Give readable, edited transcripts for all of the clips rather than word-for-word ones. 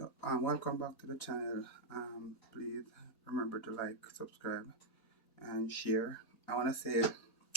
So, welcome back to the channel. Please remember to like, subscribe, and share. I want to say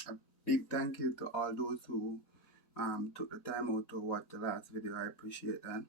a big thank you to all those who took the time out to watch the last video. I appreciate that.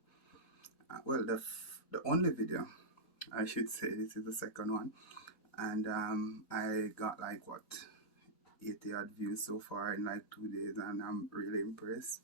Well, the only video, I should say, this is the second one, and I got like what 80 odd views so far in like 2 days, and I'm really impressed,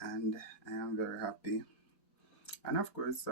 and I am very happy. And of course,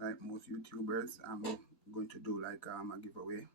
like most YouTubers, I'm going to do like a giveaway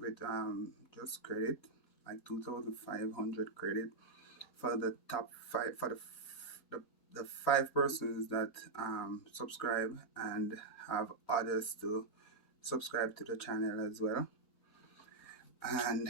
with just credit, like 2,500 credit for the top five, for the 5 persons that subscribe and have others to subscribe to the channel as well. And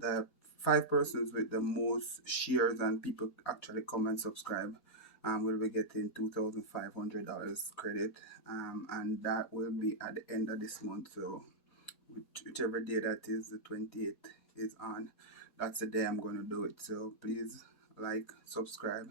the 5 persons with the most shares and people actually come and subscribe will be getting $2,500 credit, and that will be at the end of this month. So whichever day that is, the 28th is on, that's the day I'm going to do it. So please like, subscribe,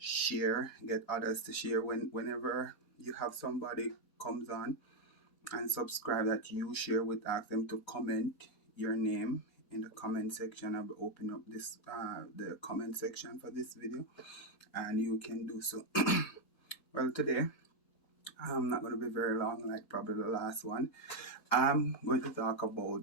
share, get others to share. Whenever you have somebody comes on and subscribe that you share with, ask them to comment your name in the comment section. I'll be opening up this the comment section for this video, and you can do so. Well, today I'm not going to be very long, like probably the last one. I'm going to talk about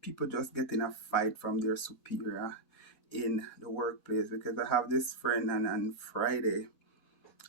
people just getting a fight from their superior in the workplace, because I have this friend, and on Friday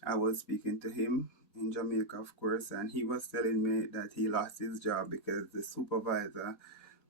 I was speaking to him in Jamaica, of course, and he was telling me that he lost his job because the supervisor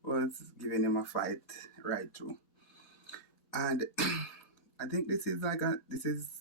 was giving him a fight right through. And I think this is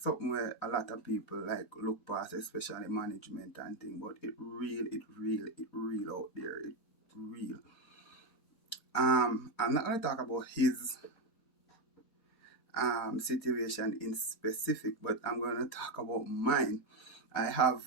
something where a lot of people like look past, especially management and thing, but it real out there. It real. I'm not gonna talk about his situation in specific, but I'm gonna talk about mine. I have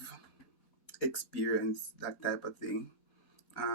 experienced that type of thing.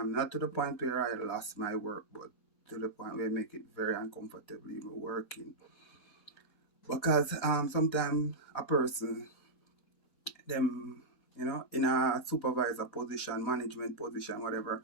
Not to the point where I lost my work, but to the point where I make it very uncomfortable even working. Because sometimes a person, them, in a supervisor position, management position, whatever,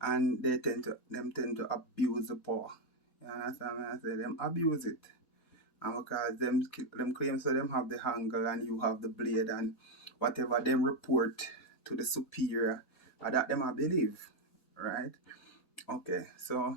and they tend to abuse the power. You understand when I say them abuse it? And because them claim so them have the angle and you have the blade, and whatever them report to the superior, that them I believe, right? Okay, so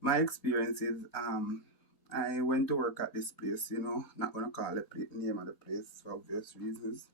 my experience is I went to work at this place, not gonna call the name of the place for obvious reasons.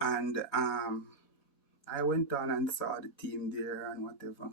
And I went on and saw the team there and whatever.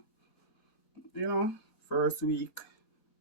First week,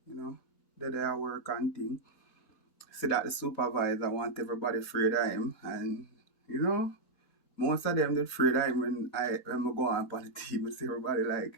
the day I work and thing, see that the supervisor want everybody afraid of him, and most of them did afraid of him when I go on the team. See everybody like,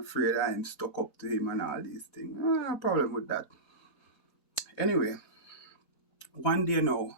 afraid of him, stuck up to him and all these things. No problem with that. Anyway, one day now,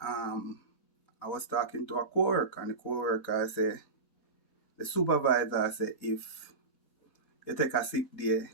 I was talking to a co-worker, and the co-worker said, the supervisor said, if you take a sick day,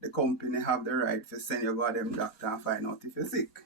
the company have the right to send you go to them doctor and find out if you're sick.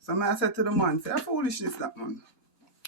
So I said to the man, say, foolishness that, man.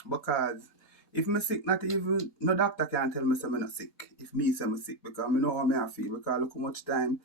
Because if I'm sick, not even no doctor can tell me I'm not sick. If me say I'm sick, because I know how I feel. Because look how much time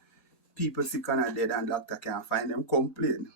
people sick and are dead and doctor can't find them complain.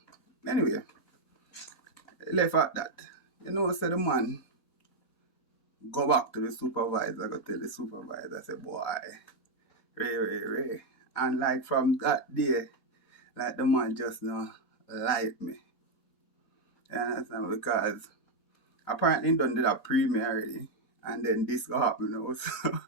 Anyway, left at that. So the man go back to the supervisor, go tell the supervisor, say, boy, Ray. And like from that day, like the man just not like me. You understand? Because apparently he done did a premiere already, and then this go happen now. So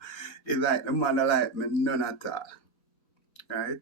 it's like the man don't like me none at all. Right?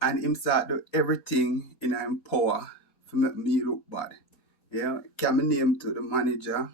And him start do everything in his power to make me look bad. Can me name to the manager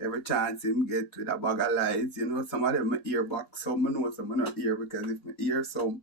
every chance him get with a bag of lies. Some of them I hear back, some I know some I not hear, because if I hear some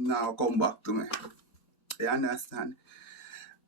now come back to me. You understand?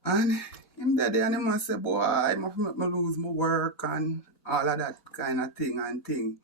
And him that day and him must say, boy, I must make me lose my work and all of that kind of thing.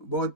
But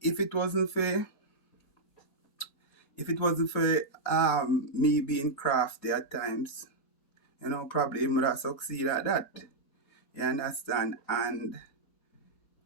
if it wasn't fair, If it wasn't for me being crafty at times, probably he would have succeeded at that. You understand? And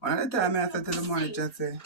one of the time I said to the manager, say,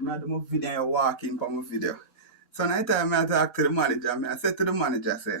I do my video, you walking for my video. So one of the time I talk to the manager, I said to the manager, say,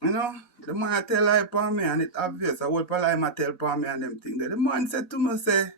the man tell lie upon me and it's obvious. I would lie I tell upon me and them things. The man said to me, say,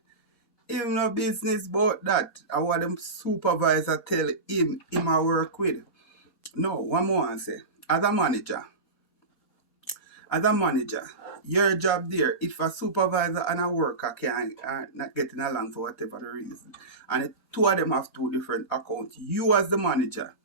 him no business about that. I want them supervisor tell him I work with. No, one more and say, as a manager, your job there, if a supervisor and a worker can not getting along for whatever the reason, and the two of them have two different accounts, you as the manager,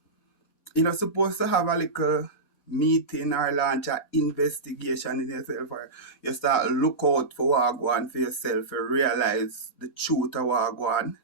you're not supposed to have a little meeting or launch an investigation in yourself, or you start look out for what go on for yourself to realize the truth of what go on.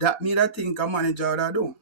That me that think a manager would do.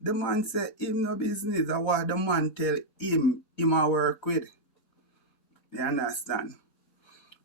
The man say him no business, I what the man tell him a work with. You understand?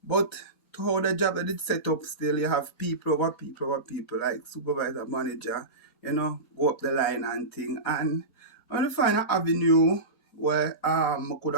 But to how the job that it's set up still, you have people over people, like supervisor, manager, go up the line and thing. And when you find an avenue where I could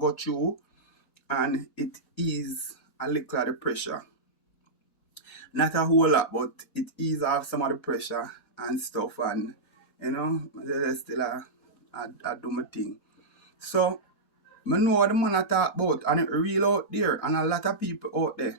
go through, and it is a little of the pressure. Not a whole lot, but it eases off some of the pressure and stuff, and still I do my thing. So I know what the man I talk about, and it real out there, and a lot of people out there.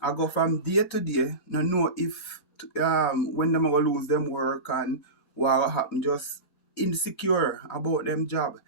I go from day to day, no know if when them going to lose them work and what will happen, just insecure about them job.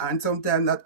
And sometimes that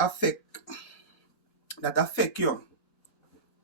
affect you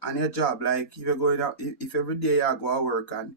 and your job. Like if you're going out, if every day you go to work and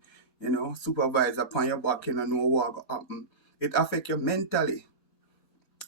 supervisor upon your back, know what will happen, it affect you mentally.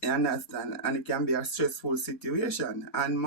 You understand? And it can be a stressful situation. And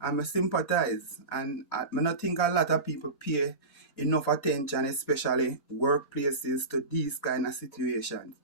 I sympathize. And I not think a lot of people pay enough attention, especially workplaces, to these kind of situations.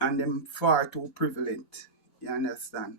And them far too prevalent. You understand?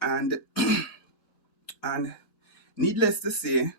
And and needless to say,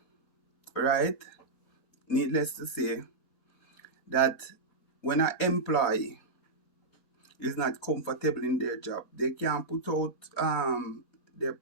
right? Needless to say that when an employee is not comfortable in their job, they can put out that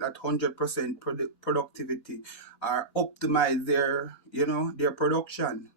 100% productivity or optimize their production.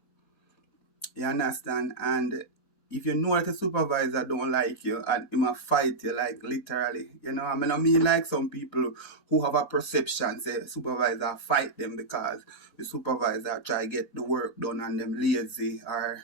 You understand? And if you know that a supervisor don't like you and he might fight you, like literally, I mean like some people who have a perception say supervisor fight them because the supervisor try get the work done and them lazy, or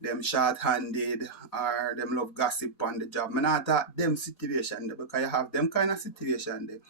them short-handed, or them love gossip on the job. I not talk them situation there, because you have them kind of situation there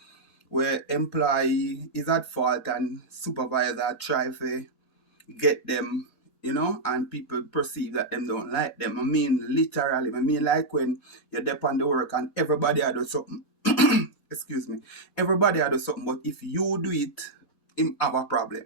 where employee is at fault and supervisor try to get them, and people perceive that them don't like them. I mean literally. I mean like when you're there on the work and everybody do something. Excuse me. Everybody do something, but if you do it, him have a problem.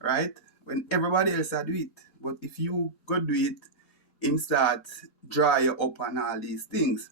Right? When everybody else do it. But if you go do it, him start dry you up and all these things.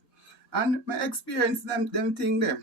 And I experience them thing them.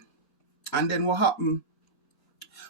And then what happen?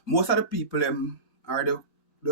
Most of the people are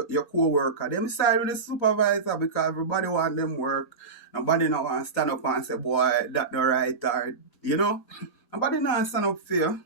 your co-worker. Them side with the supervisor because everybody want them work. Nobody no want to stand up and say, boy, that not right, or nobody not stand up for you.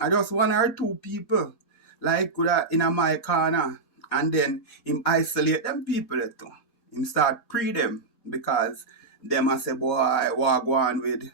I just one or two people like in my corner, and then him isolate them people too. Him start pre them because them a say, boy, what go on with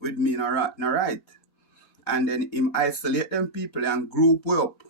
with me not right. And then him isolate them people and group up.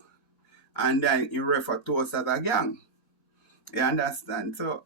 And then he refer to us as a gang. You understand? So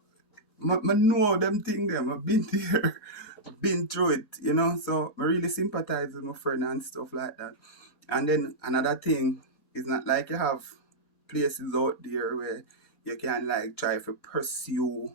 I know them things them. I've been there, been through it, So I really sympathize with my friend and stuff like that. And then another thing is not like you have places out there where you can like try to pursue,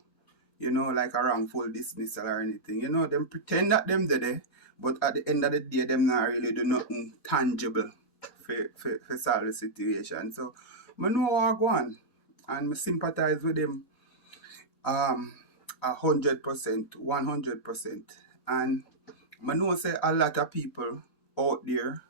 like a wrongful dismissal or anything. Them pretend that them did it, but at the end of the day, them not really do nothing tangible for solve the situation. So I know what go on, and I sympathize with them 100%, 100%. And I know say a lot of people out there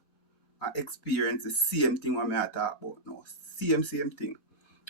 experience the same thing what I talk about now. Same thing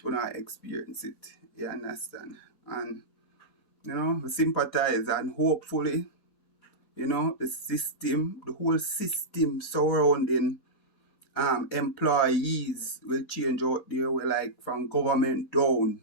when I experience it. You understand? And You know, I sympathize, and hopefully, you know, the whole system surrounding employees will change out there. Will, like, from government down,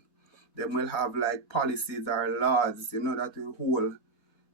then we'll have like policies or laws, you know, that will hold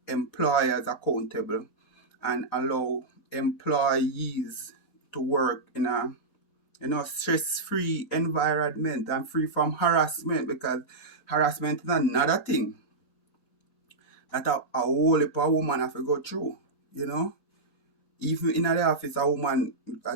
employers accountable and allow employees to work in a, you know, stress-free environment and free from harassment, because harassment is another thing that a whole heap of woman have to go through, you know. Even in the office, a woman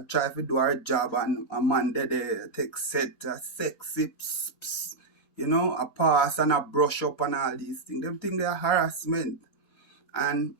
try to do her job and a man there take set sexy you know, a pass and a brush up and all these things. Them think they are harassment. And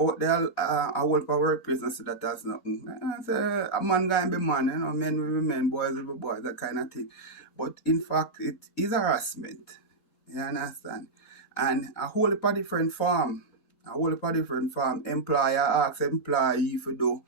out there, a whole heap of workplace and say that that's nothing. I say, a man gonna be man, you know, men will be men, boys will be boys, that kind of thing. But in fact, it is harassment. You understand? And a whole heap of different form. A whole heap of different form. Employer asks employee to do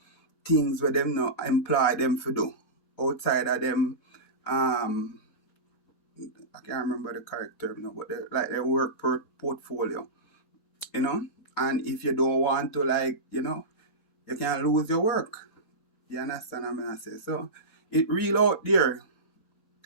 things where them not employ them to do. Outside of them, I can't remember the correct term now, but like their work portfolio. You know? And if you don't want to, like, you know, you can lose your work. You understand what I'm saying? So it real out there.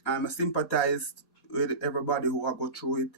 I'm sympathized with everybody who I go through it.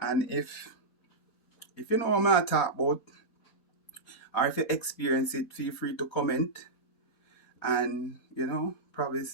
And if you know what I'm talking about, or if you experience it, feel free to comment and, you know, probably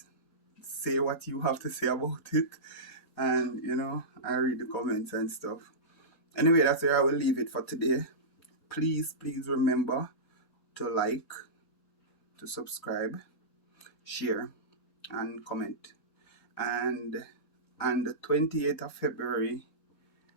say what you have to say about it. And, you know, I read the comments and stuff. Anyway, that's where I will leave it for today. Please remember to like, to subscribe, share, and comment. And on the 28th of February,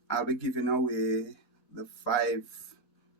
I'll be giving away the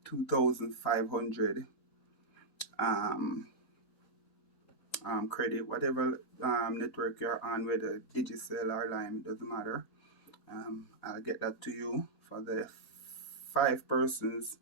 2,500 credit, whatever network you're on, whether Digicel or Lime, doesn't matter. I'll get that to you for the 5 persons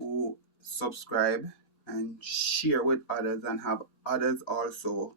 who subscribe and share with others and have others also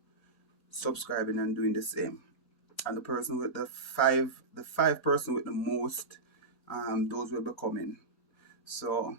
subscribing and doing the same. And the person with the 5 person with the most, those will be coming. So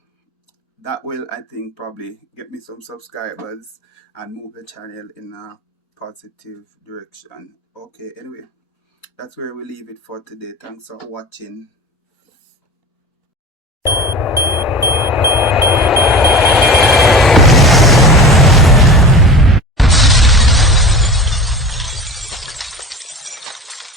that will, I think, probably get me some subscribers and move the channel in a positive direction. Okay, anyway, that's where we leave it for today. Thanks for watching.